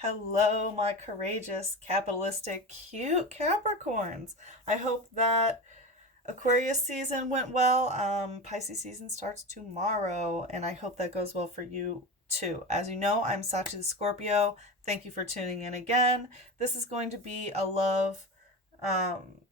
Hello, my courageous, capitalistic, cute Capricorns. I hope that Aquarius season went well. Pisces season starts tomorrow, and I hope that goes well for you too. As you know, I'm Sachi the Scorpio. Thank you for tuning in again. This is going to be a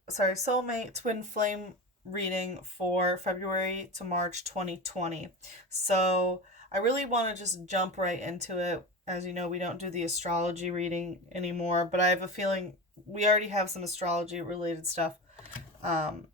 soulmate twin flame reading for February to March 2020. So I really want to just jump right into it. As you know, we don't do the astrology reading anymore, but I have a feeling we already have some astrology related stuff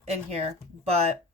in here. But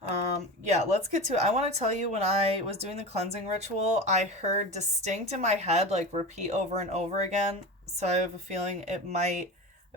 yeah, let's get to it. I want to tell you, when I was doing the cleansing ritual, I heard distinct in my head, like repeat over and over again. So I have a feeling it might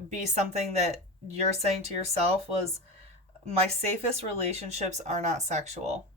be something that you're saying to yourself was, my safest relationships are not sexual.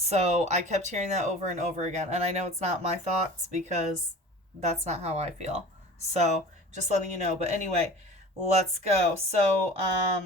So I kept hearing that over and over again. And I know it's not my thoughts because that's not how I feel. So just letting you know. But anyway, let's go. So I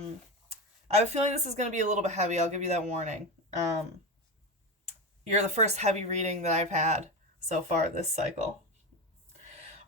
have a feeling this is going to be a little bit heavy. I'll give you that warning. You're the first heavy reading that I've had so far this cycle.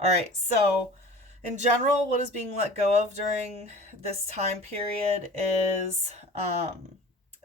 All right. So in general, what is being let go of during this time period is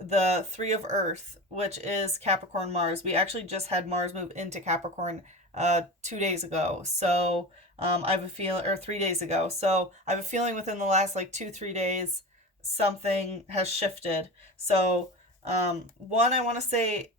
the Three of Earth, which is Capricorn Mars. We actually just had Mars move into Capricorn 2 days ago. So I have a feeling, or 3 days ago. So I have a feeling within the last like 2, 3 days, something has shifted. So one, I want to say,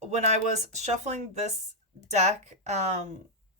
when I was shuffling this deck,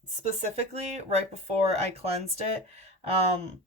specifically right before I cleansed it, um,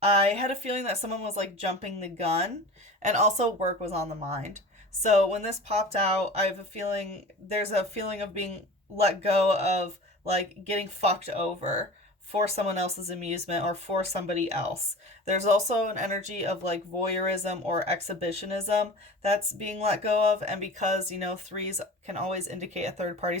I had a feeling that someone was like jumping the gun, and also work was on the mind. So when this popped out, I have a feeling there's a feeling of being let go of, like getting fucked over for someone else's amusement or for somebody else. There's also an energy of like voyeurism or exhibitionism that's being let go of. And because, threes can always indicate a third party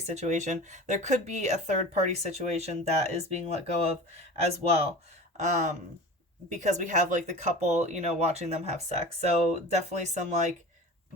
situation, there could be a third party situation that is being let go of as well. Because we have like the couple, watching them have sex. So definitely some like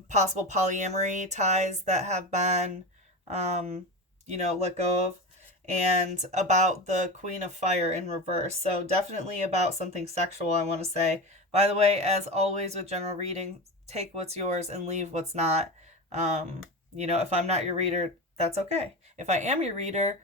possible polyamory ties that have been, let go of. And about the Queen of Fire in reverse. So definitely about something sexual, I want to say. By the way, as always with general reading, take what's yours and leave what's not. If I'm not your reader, that's okay. If I am your reader,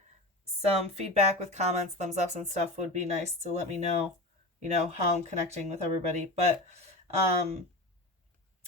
some feedback with comments, thumbs ups, and stuff would be nice to let me know, how I'm connecting with everybody. But um,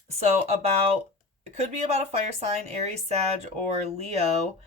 so about it could be about a fire sign, Aries, Sag, or Leo.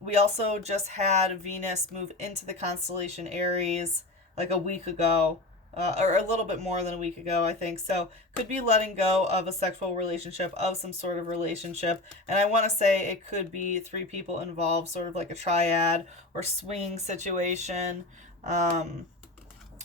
We also just had Venus move into the constellation Aries like a week ago, or a little bit more than a week ago, I think. So could be letting go of a sexual relationship, of some sort of relationship. And I want to say it could be three people involved, sort of like a triad or swinging situation.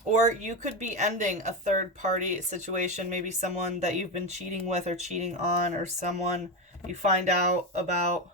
Or you could be ending a third party situation, maybe someone that you've been cheating with or cheating on, or someone you find out about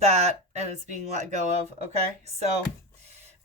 that and it's being let go of. Okay, so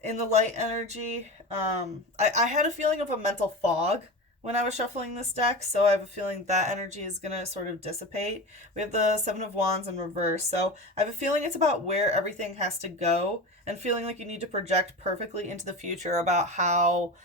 in the light energy, I had a feeling of a mental fog when I was shuffling this deck, so I have a feeling that energy is going to sort of dissipate. We have the Seven of Wands in reverse, so I have a feeling it's about where everything has to go and feeling like you need to project perfectly into the future about how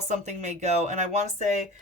something may go. And I want to say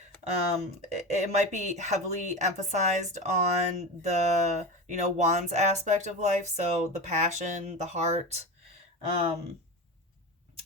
it might be heavily emphasized on the wands aspect of life, so the passion, the heart, um,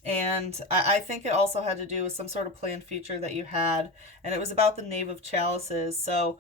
and I think it also had to do with some sort of planned future that you had, and it was about the Knave of Chalices. So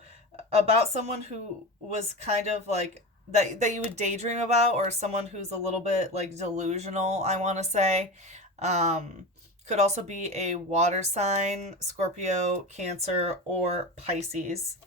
about someone who was kind of like that you would daydream about, or someone who's a little bit like delusional, I want to say. Um, could also be a water sign, Scorpio, Cancer, or Pisces,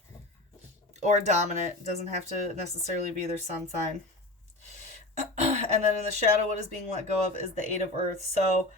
or dominant. Doesn't have to necessarily be their sun sign. And then in the shadow, what is being let go of is the Eight of Earth. So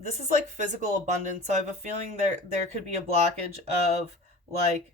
this is like physical abundance. So I have a feeling there could be a blockage of like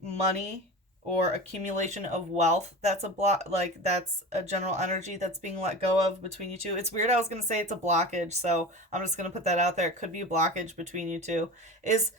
money or accumulation of wealth. That's a block, like that's a general energy that's being let go of between you two. It's weird, I was gonna say it's a blockage, so I'm just gonna put that out there. It could be a blockage between you two. Is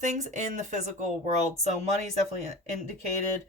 things in the physical world. So money's definitely indicated.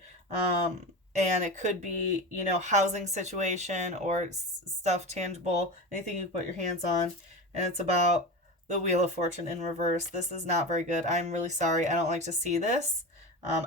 and it could be, you know, housing situation or stuff tangible, anything you can put your hands on. And it's about the Wheel of Fortune in reverse. This is not very good. I'm really sorry. I don't like to see this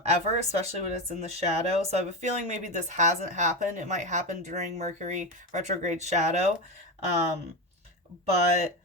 ever, especially when it's in the shadow. So I have a feeling maybe this hasn't happened. It might happen during Mercury retrograde shadow. But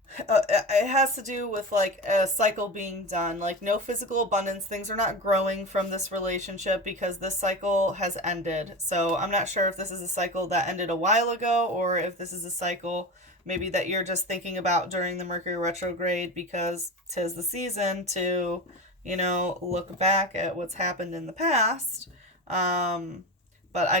it has to do with like a cycle being done, like no physical abundance. Things are not growing from this relationship because this cycle has ended. So I'm not sure if this is a cycle that ended a while ago or if this is a cycle maybe that you're just thinking about during the Mercury retrograde because 'tis the season to, you know, look back at what's happened in the past. But I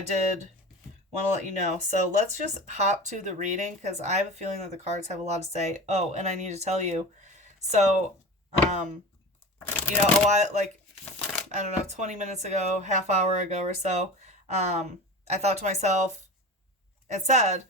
did want to let you know. So let's just hop to the reading because I have a feeling that the cards have a lot to say. Oh, and I need to tell you. So, you know, a while, like, I don't know, 20 minutes ago, half hour ago or so, I thought to myself and said,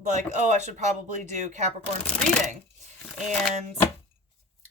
like, oh, I should probably do Capricorn's reading. And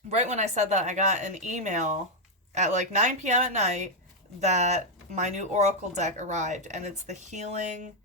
right when I said that, I got an email at like 9 p.m. at night that my new oracle deck arrived, and it's the healing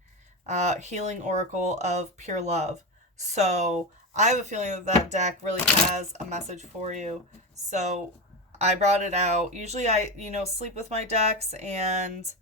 oracle of pure love. So I have a feeling that that deck really has a message for you. So I brought it out. Usually I, you know, sleep with my decks and,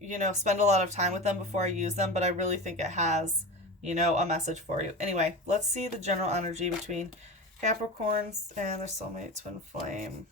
you know, spend a lot of time with them before I use them, but I really think it has, you know, a message for you. Anyway, let's see the general energy between Capricorns and their soulmate twin flame.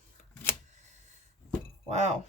Wow.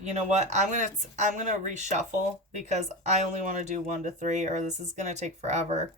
You know what? I'm gonna reshuffle because I only want to do 1 to 3, or this is gonna take forever.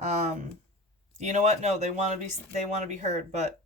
You know what? No, they want to be heard, but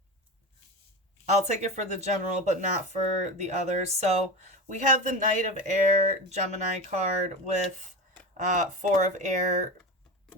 I'll take it for the general, but not for the others. So we have the Knight of Air Gemini card with 4 of Air,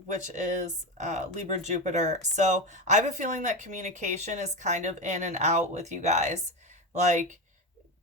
which is Libra Jupiter. So I have a feeling that communication is kind of in and out with you guys. Like,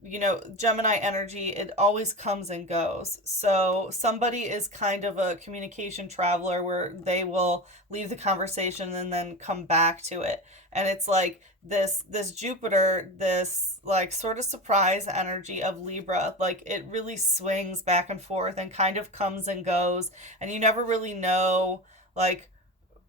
you know, Gemini energy, it always comes and goes. So somebody is kind of a communication traveler where they will leave the conversation and then come back to it. And it's like this Jupiter, this like sort of surprise energy of Libra, like it really swings back and forth and kind of comes and goes, and you never really know, like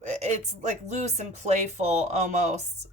it's like loose and playful almost.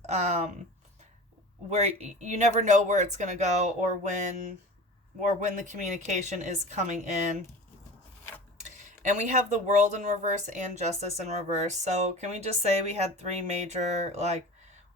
Where you never know where it's going to go or when the communication is coming in. And we have the World in reverse and Justice in reverse. So can we just say we had 3 major like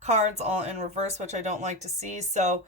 cards all in reverse, which I don't like to see. So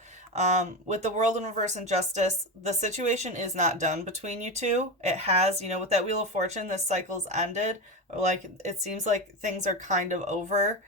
with the World in reverse and Justice, the situation is not done between you two. It has, you know, with that Wheel of Fortune, this cycle's ended, or like it seems like things are kind of over.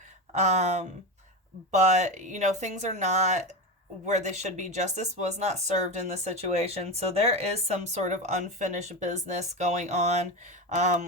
But you know, things are not where they should be. Justice was not served in this situation, so there is some sort of unfinished business going on,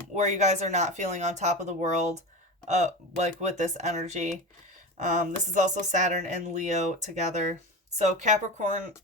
where you guys are not feeling on top of the world, like with this energy. This is also Saturn and Leo together. So Capricorn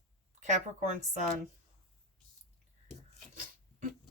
sun.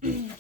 And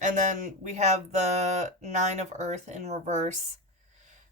then we have the 9 of Earth in reverse,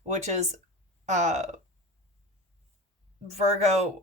which is Virgo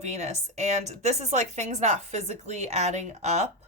Venus. And this is like things not physically adding up.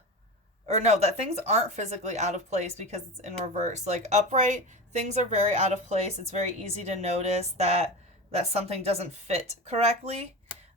Or no, that things aren't physically out of place because it's in reverse. Like upright, things are very out of place. It's very easy to notice that something doesn't fit correctly.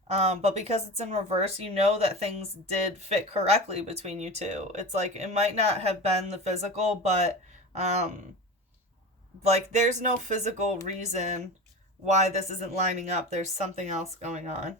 But because it's in reverse, you know that things did fit correctly between you two. It's like it might not have been the physical, but like there's no physical reason why this isn't lining up. There's something else going on.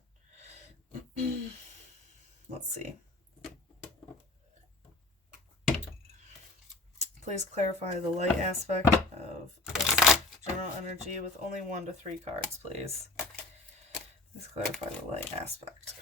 Let's see. Please clarify the light aspect of this general energy with only 1 to 3 cards, please. Please clarify the light aspect.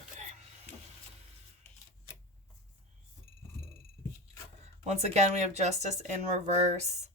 Okay. Once again, we have Justice in reverse.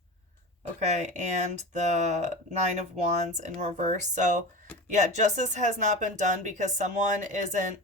Okay, and the 9 of Wands in reverse. So, yeah, justice has not been done because someone isn't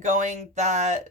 going that,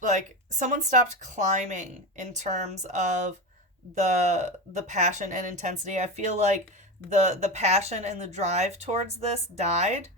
like, someone stopped climbing in terms of the passion and intensity. I feel like the passion and the drive towards this died.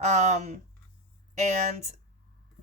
And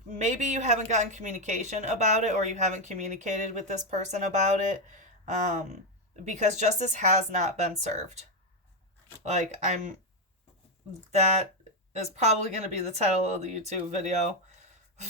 maybe you haven't gotten communication about it, or you haven't communicated with this person about it, because justice has not been served. Like, that is probably going to be the title of the YouTube video,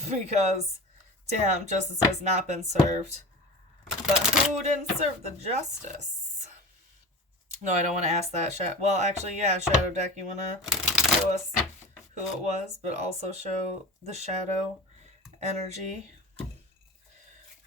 because damn, justice has not been served. But who didn't serve the justice? No, I don't want to ask that. Well, actually, yeah, Shadow Deck, you want to show us who it was, but also show the shadow energy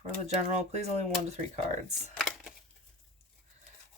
for the general. Please, only 1 to 3 cards.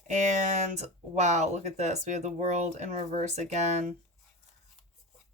And wow, look at this. We have the World in reverse again.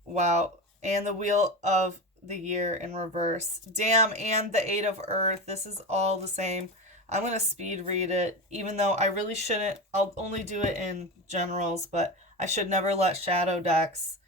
Wow. And the Wheel of the Year in reverse. Damn, and the 8 of Earth. This is all the same. I'm going to speed read it, even though I really shouldn't. I'll only do it in generals, but I should never let shadow decks,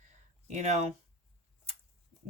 you know,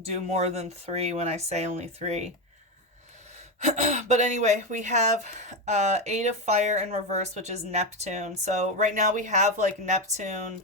do more than 3 when I say only 3. But anyway, we have 8 of Fire in reverse, which is Neptune. So right now we have like Neptune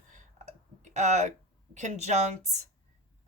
conjunct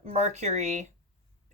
Mercury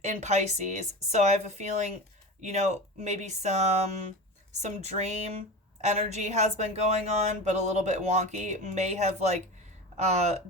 in Pisces. So I have a feeling, you know, maybe some dream energy has been going on, but a little bit wonky. May have like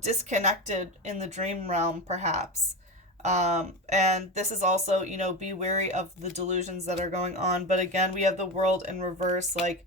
disconnected in the dream realm, perhaps. And this is also, you know, be wary of the delusions that are going on. But again, we have the World in reverse. Like,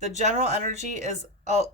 the general energy is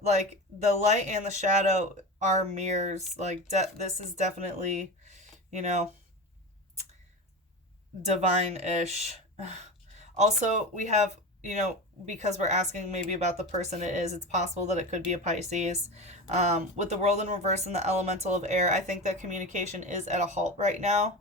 like the light and the shadow are mirrors. Like, this is definitely, you know, divine-ish. Also, we have, you know, because we're asking maybe about the person it is, it's possible that it could be a Pisces. With the World in reverse and the elemental of air, I think that communication is at a halt right now.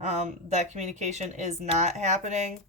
That communication is not happening.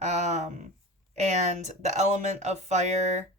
And the element of fire,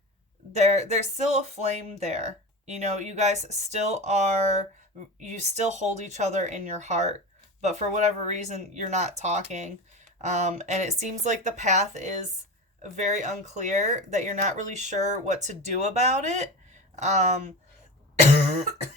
there's still a flame there. You know, you guys still hold each other in your heart, but for whatever reason, you're not talking. And it seems like the path is very unclear, that you're not really sure what to do about it.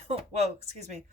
Whoa, excuse me.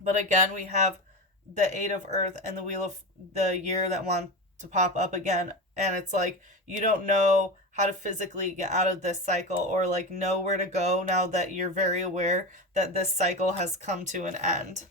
But again, we have the 8 of Earth and the Wheel of the Year that want to pop up again. And it's like, you don't know how to physically get out of this cycle, or like know where to go now that you're very aware that this cycle has come to an end.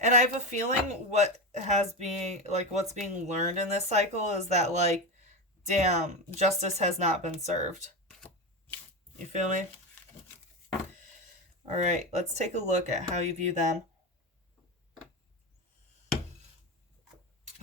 And I have a feeling what's being learned in this cycle is that, like, damn, justice has not been served. You feel me? All right, let's take a look at how you view them.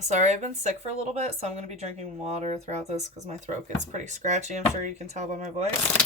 Sorry, I've been sick for a little bit, so I'm going to be drinking water throughout this because my throat gets pretty scratchy. I'm sure you can tell by my voice.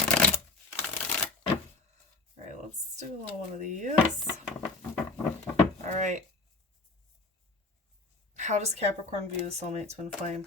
All right, let's do a little one of these. All right. How does Capricorn view the soulmate twin flame?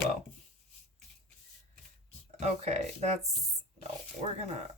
Whoa. Okay, no, we're gonna...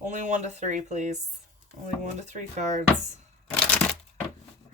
Only 1 to 3, please. Only 1 to 3 cards.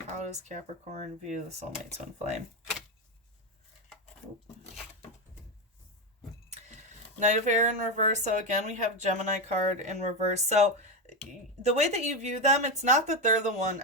How does Capricorn view the soulmate twin flame? Oop. Knight of Air in reverse. So again, we have Gemini card in reverse. So the way that you view them, it's not that they're the one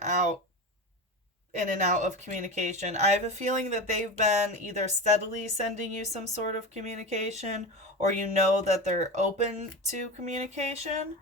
in and out of communication. I have a feeling that they've been either steadily sending you some sort of communication, or you know that they're open to communication.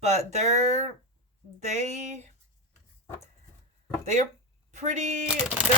But they're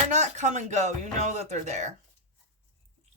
not come and go. You know that they're there.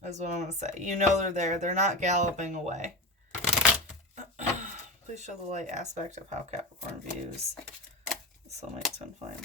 That's what I'm going to say. You know they're there. They're not galloping away. Please show the light aspect of how Capricorn views the soulmate twin flame.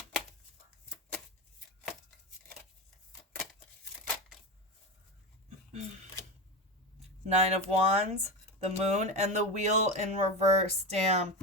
Nine of Wands, the Moon, and the Wheel in reverse. Damn.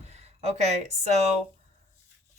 Okay, so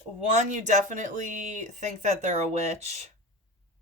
one, you definitely think that they're a witch.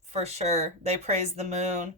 For sure. They praise the moon.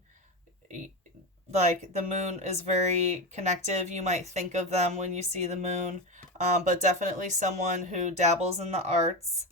Like, the moon is very connective. You might think of them when you see the moon. But definitely someone who dabbles in the arts.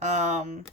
And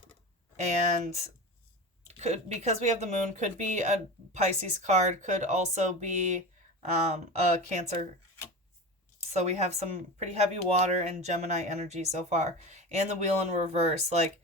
because we have the moon, could be a Pisces card, could also be a Cancer. So we have some pretty heavy water and Gemini energy so far. And the wheel in reverse, like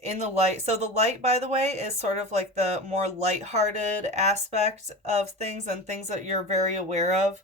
in the light. So the light, by the way, is sort of like the more lighthearted aspect of things and things that you're very aware of,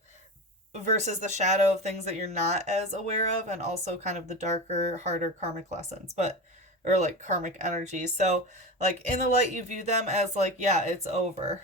versus the shadow of things that you're not as aware of, and also kind of the darker, harder karmic lessons, but or like karmic energies. So like in the light you view them as like, yeah, it's over.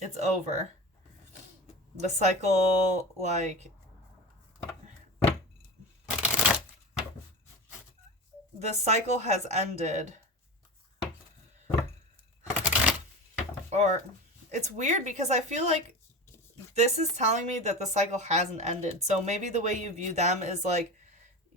It's over. The cycle, like the cycle has ended. Or it's weird because I feel like this is telling me that the cycle hasn't ended. So maybe the way you view them is like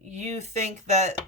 you think that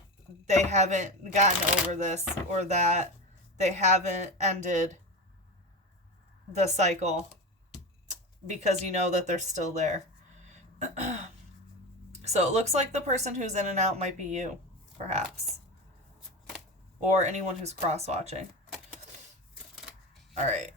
they haven't gotten over this, or that they haven't ended the cycle because you know that they're still there. So it looks like the person who's in and out might be you, perhaps. Or anyone who's cross-watching. Alright.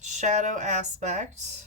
Shadow aspect.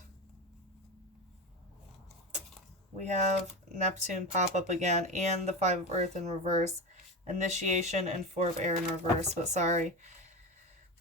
We have Neptune pop up again, and the 5 of Earth in reverse. Initiation and 4 of Air in reverse, but sorry.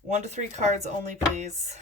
1 to 3 cards only, please.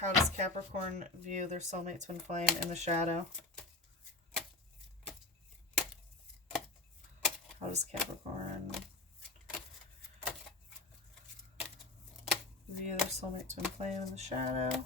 How does Capricorn view their soulmate twin flame in the shadow? How does Capricorn view their soulmate twin flame in the shadow?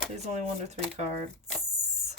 Please, only 1 to 3 cards.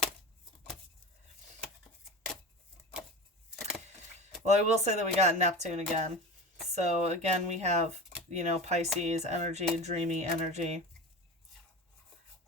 Well, I will say that we got Neptune again. So again, we have, you know, Pisces energy, dreamy energy.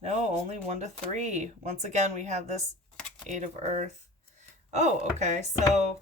No, only 1 to 3. Once again, we have this 8 of Earth. Oh, okay. So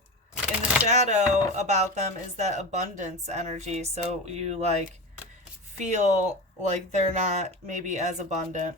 in the shadow about them is that abundance energy. So you like feel like they're not maybe as abundant.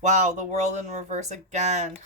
Wow, the world in reverse again.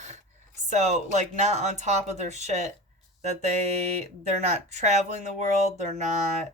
So like not on top of their shit, that they're not traveling the world, they're not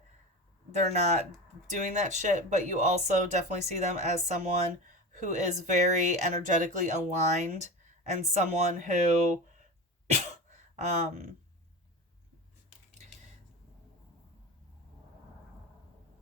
doing that shit, but you also definitely see them as someone who is very energetically aligned, and someone who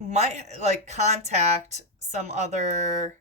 might like contact some other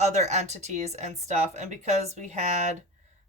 entities and stuff. And because we had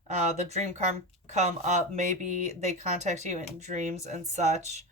the dream come up, maybe they contact you in dreams and such.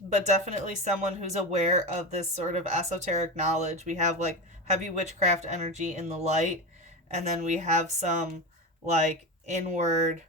But definitely someone who's aware of this sort of esoteric knowledge. We have like heavy witchcraft energy in the light, and then we have some like inward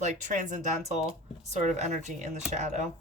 like transcendental sort of energy in the shadow.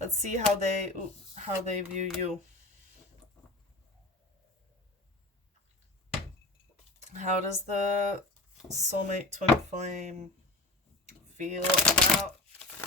Let's see how they view you. How does the soulmate twin flame feel about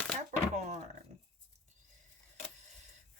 Capricorn?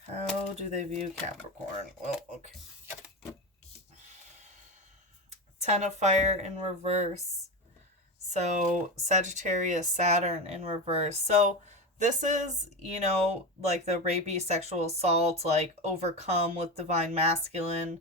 How do they view Capricorn? Well, okay. 10 of Fire in reverse. So Sagittarius, Saturn in reverse. So this is, you know, like the rapey sexual assault, like overcome with divine masculine,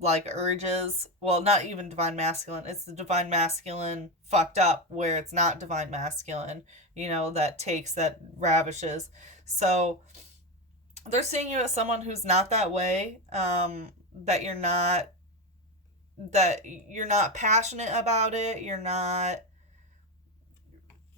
like urges. Well, not even divine masculine. It's the divine masculine fucked up where it's not divine masculine, you know, that takes, that ravishes. So they're seeing you as someone who's not that way, that you're not passionate about it, you're not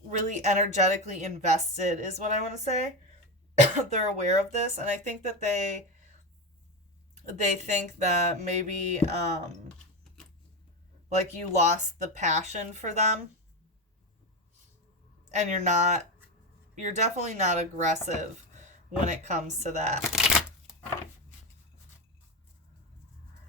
really energetically invested, is what I want to say. They're aware of this, and I think that they think that maybe like you lost the passion for them, and you're definitely not aggressive when it comes to that.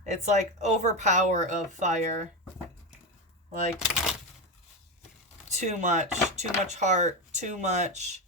It's like overpower of fire, like too much heart, too much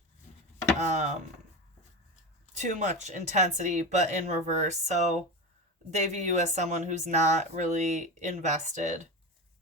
intensity, but in reverse. So they view you as someone who's not really invested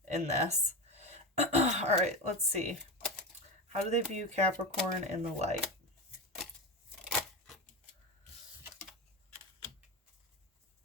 in this. All right, let's see. How do they view Capricorn in the light?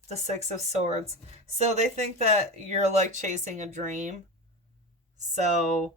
The Six of Swords. So they think that you're like chasing a dream. So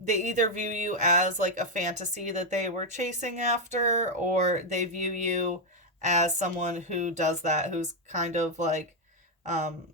they either view you as like a fantasy that they were chasing after, or they view you as someone who does that, who's kind of like um,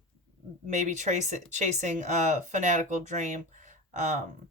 maybe chasing a fanatical dream. Um,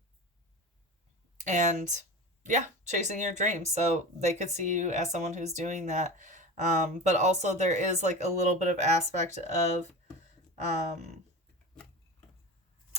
and yeah, chasing your dreams. So they could see you as someone who's doing that. But also, there is like a little bit of aspect um,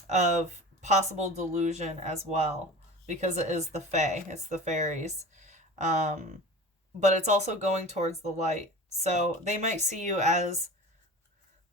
of possible delusion as well, because it is the fae, it's the fairies. Um, but it's also going towards the light. So they might see you as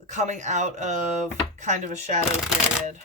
coming out of kind of a shadow period.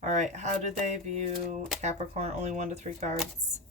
All right, how do they view Capricorn? Only 1 to 3 cards.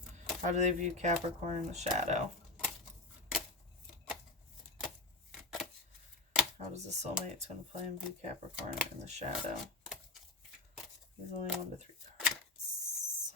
How do they view Capricorn in the shadow? How does the soulmate twin flame view Capricorn in the shadow? He's only 1 to 3 cards.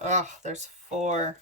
Ugh, there's 4.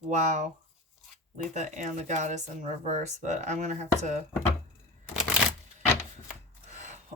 Wow. Letha and the Goddess in reverse, but I'm going to have to...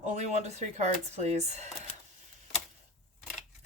Only 1 to 3 cards, please.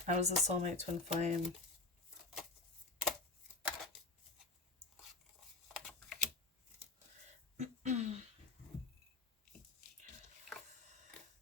How does the soulmate twin flame?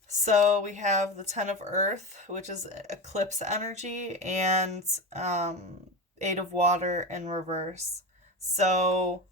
So we have the Ten of Earth, which is eclipse energy, and 8 of Water in reverse. So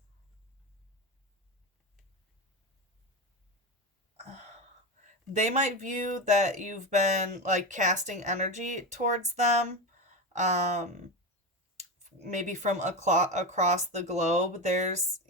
they might view that you've been like casting energy towards them, um, maybe from across the globe. There's,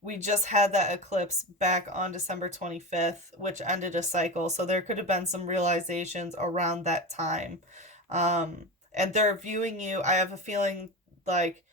we just had that eclipse back on December 25th, which ended a cycle. So there could have been some realizations around that time. And they're viewing you, I have a feeling like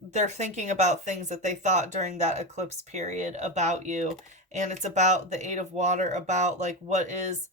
they're thinking about things that they thought during that eclipse period about you. And it's about the 8 of Water, about like what is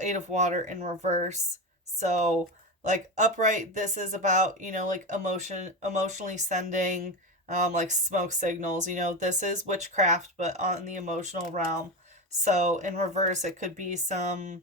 8 of Water in reverse. So like upright, this is about, like emotionally sending like smoke signals. This is witchcraft, but on the emotional realm. So in reverse, it could be some,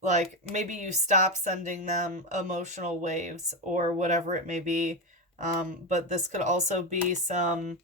like, maybe you stop sending them emotional waves or whatever it may be. But this could also be some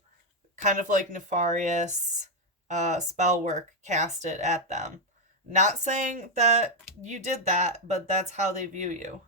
kind of like nefarious spell work casted at them. Not saying that you did that, but that's how they view you.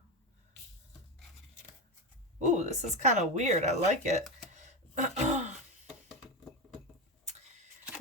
Ooh, this is kind of weird. I like it. All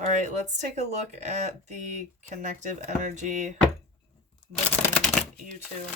right, let's take a look at the connective energy between you two.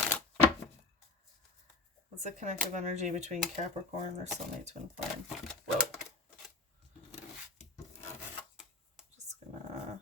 What's the connective energy between Capricorn and their soulmate twin flame? Whoa. Just gonna...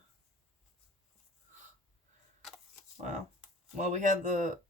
Wow. Well, we had the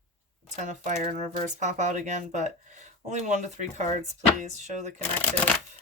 Ten of Fire in reverse pop out again, but only 1 to 3 cards, please. Show the connective.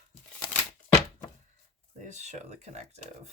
Please show the connective.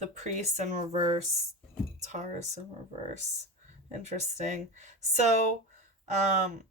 The Priest in reverse. Taurus in reverse. Interesting. So, well,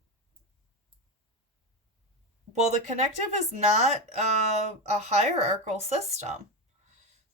the connective is not a hierarchical system,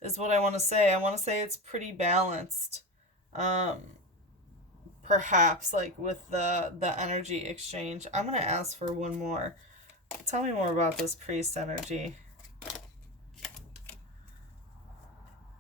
is what I want to say. I want to say it's pretty balanced. Perhaps, like, with the energy exchange. I'm going to ask for one more. Tell me more about this Priest energy.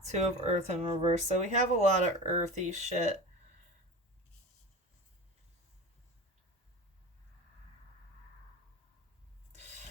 2 of Earth in reverse. So we have a lot of earthy shit.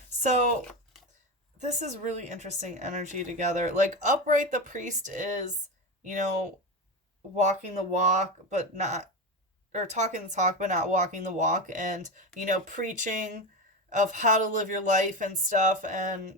So this is really interesting energy together. Like, upright, the Priest is, walking the walk, but not, or talking the talk, but not walking the walk, and, preaching of how to live your life and stuff. And,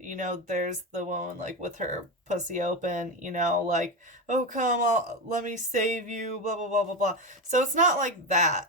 there's the woman, like, with her pussy open, like, oh, come, let me save you, blah, blah, blah, blah, blah. So it's not like that,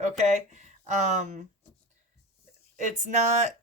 okay? It's not...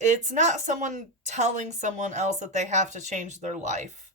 It's not someone telling someone else that they have to change their life.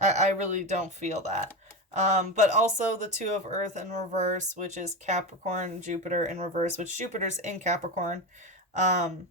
I really don't feel that. But also the Two of Earth in reverse, which is Capricorn, Jupiter in reverse, which Jupiter's in Capricorn. Um,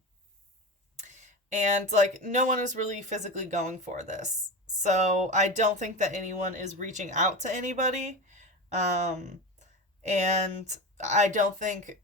and like no one is really physically going for this. So I don't think that anyone is reaching out to anybody. Um, and I don't think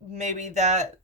maybe that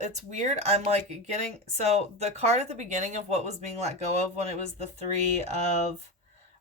it's weird. I'm like getting, so the card at the beginning of what was being let go of when it was the Three of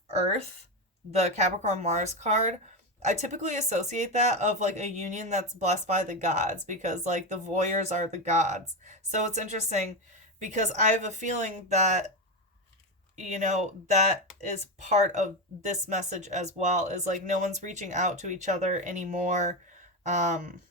Earth, the Capricorn Mars card, I typically associate that of like a union that's blessed by the gods, because like the voyeurs are the gods. So it's interesting because I have a feeling that that is part of this message as well, is like no one's reaching out to each other anymore. um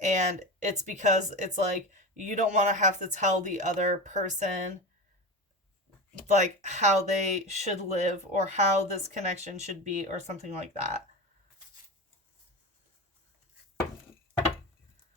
and it's because it's like you don't want to have to tell the other person like how they should live or how this connection should be or something like that.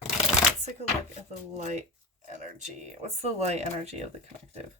Let's take a look at the light energy. What's the light energy of the connective?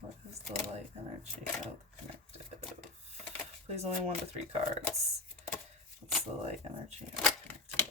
What is the light energy of the connective? Please only 1 to 3 cards. What's the light energy of the connective?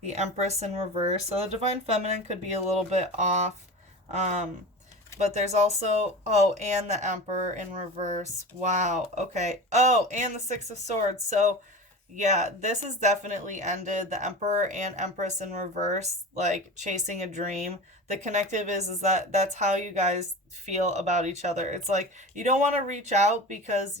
The Empress in reverse. So the Divine Feminine could be a little bit off. But there's also, and the Emperor in reverse. Wow. Okay. Oh, and the Six of Swords. So, yeah, this has definitely ended. The Emperor and Empress in reverse, like chasing a dream. The connective is that that's how you guys feel about each other. It's like you don't want to reach out because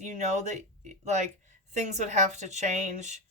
you know that like things would have to change,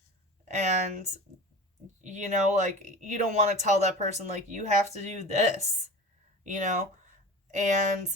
and like you don't want to tell that person like you have to do this, you know? And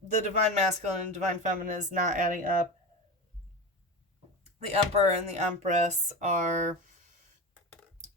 the Divine Masculine and Divine Feminine is not adding up. The Emperor and the Empress are,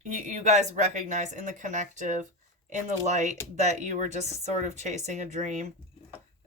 you guys recognize in the connective, in the light, that you were just sort of chasing a dream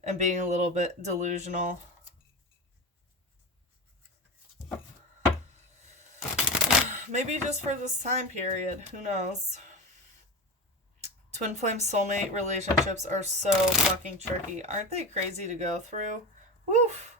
and being a little bit delusional. Maybe just for this time period, who knows? Twin flame soulmate relationships are so fucking tricky. Aren't they crazy to go through? Woof.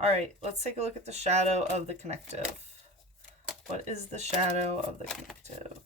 Alright, let's take a look at the shadow of the connective. What is the shadow of the connective?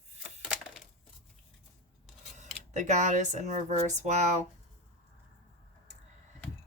The Goddess in reverse. Wow.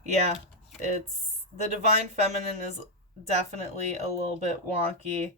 Yeah, it's the Divine Feminine is definitely a little bit wonky.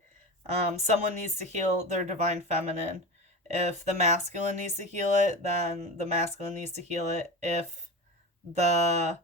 Someone needs to heal their Divine Feminine. If the masculine needs to heal it, then the masculine needs to heal it. If the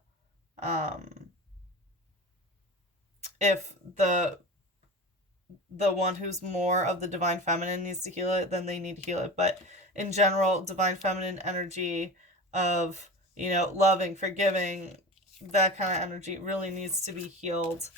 one who's more of the Divine Feminine needs to heal it, then they need to heal it. But in general, Divine Feminine energy of, loving, forgiving, that kind of energy really needs to be healed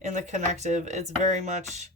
in the connective. It's very much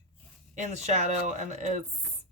in the shadow, and it's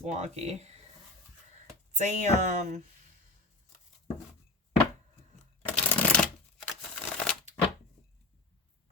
wonky. Damn.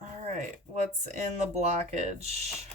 Alright, what's in the blockage?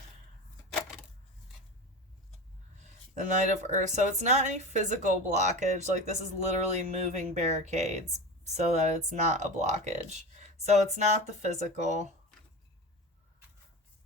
The Knight of Earth. So it's not any physical blockage. Like, this is literally moving barricades so that it's not a blockage. So it's not the physical.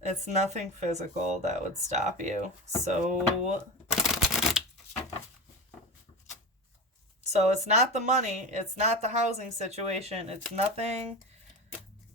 It's nothing physical that would stop you. So it's not the money. It's not the housing situation. It's nothing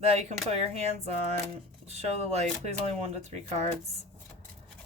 that you can put your hands on. Show the light. Please only 1 to 3 cards.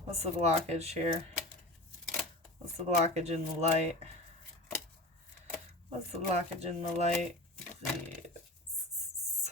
What's the blockage here? What's the blockage in the light? What's the blockage in the light? Please.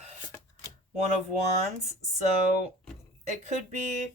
1 of Wands. So it could be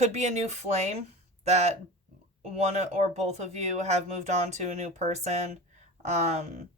a new flame that one or both of you have moved on to a new person. And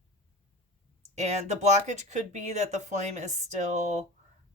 the blockage could be that the flame is still,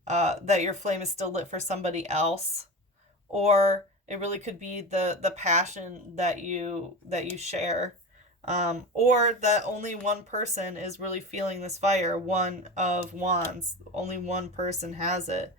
that your flame is still lit for somebody else. Or it really could be the passion that you share. Or that only one person is really feeling this fire. 1 of Wands. Only one person has it.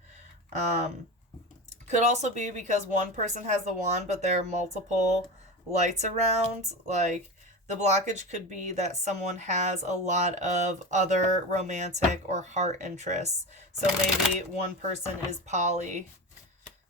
Could also be because one person has the wand, but there are multiple lights around. Like, the blockage could be that someone has a lot of other romantic or heart interests. So maybe one person is poly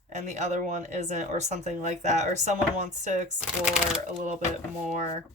and the other one isn't, or something like that. Or someone wants to explore a little bit more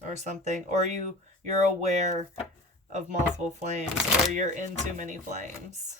or something. Or you're aware of multiple flames, or you're in too many flames.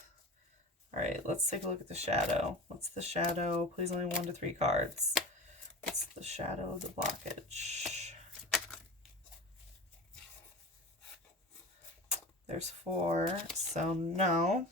All right, let's take a look at the shadow. What's the shadow? Please only 1 to 3 cards. What's the shadow of the blockage? There's 4, so no.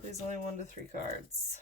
Please only 1 to 3 cards.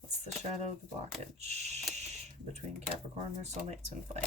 What's the shadow of the blockage between Capricorn and their soulmate twin flame?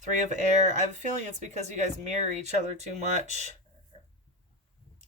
3 of air. I have a feeling it's because you guys mirror each other too much.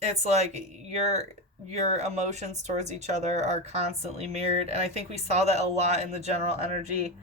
It's like your emotions towards each other are constantly mirrored, and I think we saw that a lot in the general energy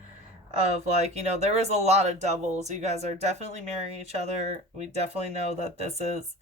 of, like, you know, there was a lot of doubles. You guys are definitely mirroring each other. We definitely know that this is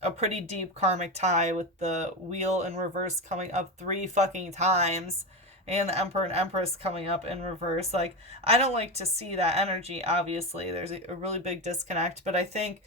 a pretty deep karmic tie, with the wheel in reverse coming up 3 fucking times and the Emperor and Empress coming up in reverse. Like, I don't like to see that energy, obviously. There's a really big disconnect, but I think,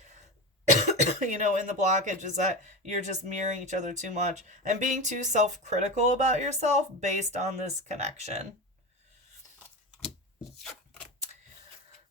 you know, in the blockage is that you're just mirroring each other too much and being too self-critical about yourself based on this connection.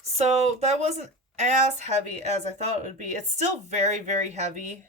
So that wasn't as heavy as I thought it would be. It's still very, very heavy.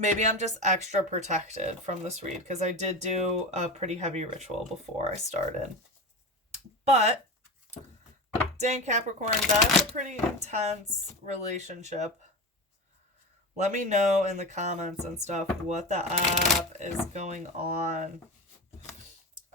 Maybe I'm just extra protected from this read because I did do a pretty heavy ritual before I started. But, dang Capricorn, that's a pretty intense relationship. Let me know in the comments and stuff what the app is going on.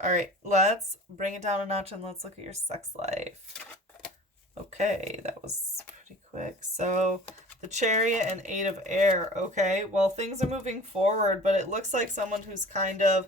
Alright, let's bring it down a notch and let's look at your sex life. Okay, that was pretty quick. So, the Chariot and 8 of air. Okay, well, things are moving forward, but it looks like someone who's kind of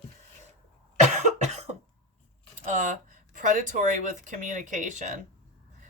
predatory with communication.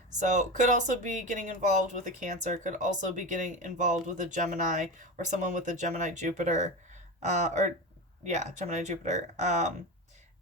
So, could also be getting involved with a Cancer, could also be getting involved with a Gemini, or someone with a Gemini Jupiter. Gemini Jupiter.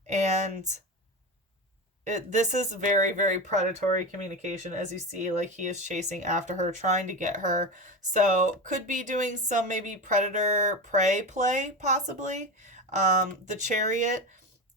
And this is very, very predatory communication, as you see. Like, he is chasing after her, trying to get her. So, could be doing some maybe predator-prey play, possibly. The Chariot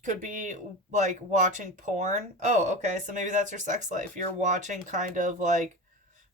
could be, like, watching porn. Oh, okay, so maybe that's your sex life. You're watching kind of, like,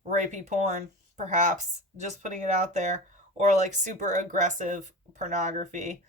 rapey porn, perhaps. Just putting it out there. Or, like, super aggressive pornography.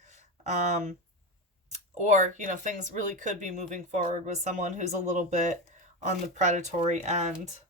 Or, you know, things really could be moving forward with someone who's a little bit on the predatory end.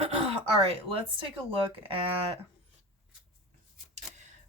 Alright, let's take a look at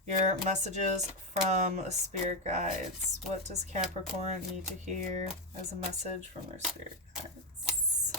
your messages from spirit guides. What does Capricorn need to hear as a message from their spirit guides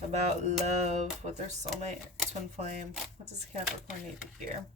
about love with their soulmate twin flame? What does Capricorn need to hear?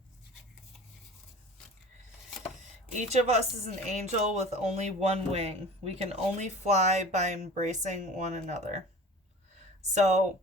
Each of us is an angel with only one wing. We can only fly by embracing one another. So,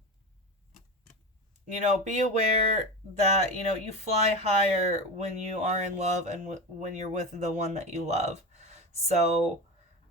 you know, be aware that, you know, you fly higher when you are in love and when you're with the one that you love. So,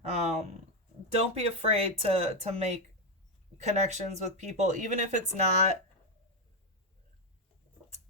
don't be afraid to make connections with people, even if it's not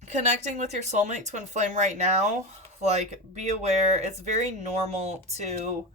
connecting with your soulmate twin flame right now. Like, be aware, it's very normal to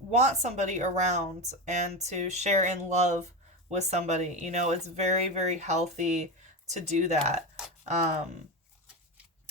want somebody around and to share in love with somebody. You know, it's very, very healthy to do that.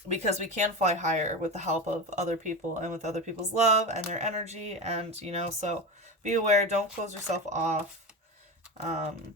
Because we can fly higher with the help of other people and with other people's love and their energy. And, you know, so be aware, don't close yourself off. And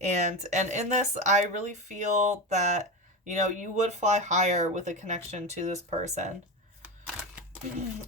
in this, I really feel that, you know, you would fly higher with a connection to this person.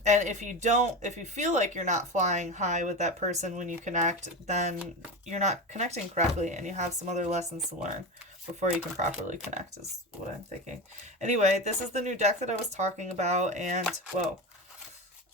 And if you feel like you're not flying high with that person when you connect, then you're not connecting correctly and you have some other lessons to learn before you can properly connect, is what I'm thinking. Anyway, this is the new deck that I was talking about, and, whoa,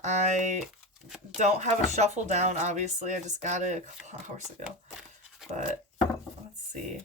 I don't have a shuffle down, obviously. I just got it a couple hours ago. But, let's see.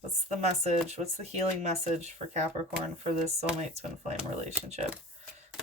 What's the message? What's the healing message for Capricorn for this soulmate twin flame relationship?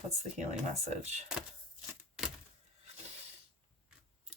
What's the healing message?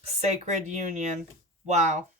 Sacred union. Wow.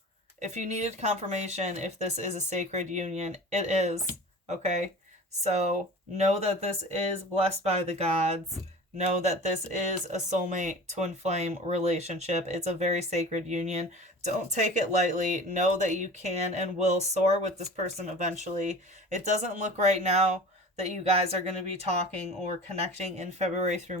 If you needed confirmation if this is a sacred union, it is. Okay? So know that this is blessed by the gods. Know that this is a soulmate twin flame relationship. It's a very sacred union. Don't take it lightly. Know that you can and will soar with this person eventually. It doesn't look right now that you guys are going to be talking or connecting in February through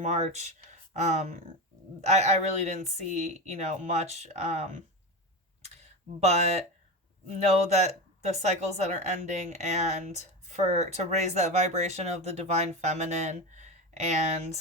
March. I really didn't see, much. But know that the cycles that are ending, and to raise that vibration of the divine feminine, and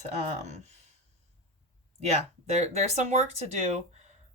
yeah, there's some work to do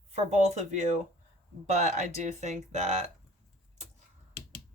for both of you, but I do think that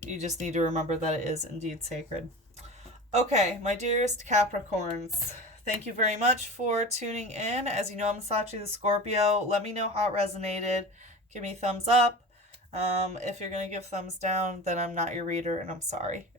you just need to remember that it is indeed sacred. Okay, my dearest Capricorns, thank you very much for tuning in. As you know, I'm Sachi the Scorpio. Let me know how it resonated. Give me a thumbs up. If you're going to give thumbs down, then I'm not your reader, and I'm sorry.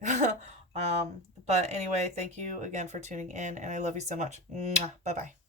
But anyway, thank you again for tuning in, and I love you so much. Bye-bye.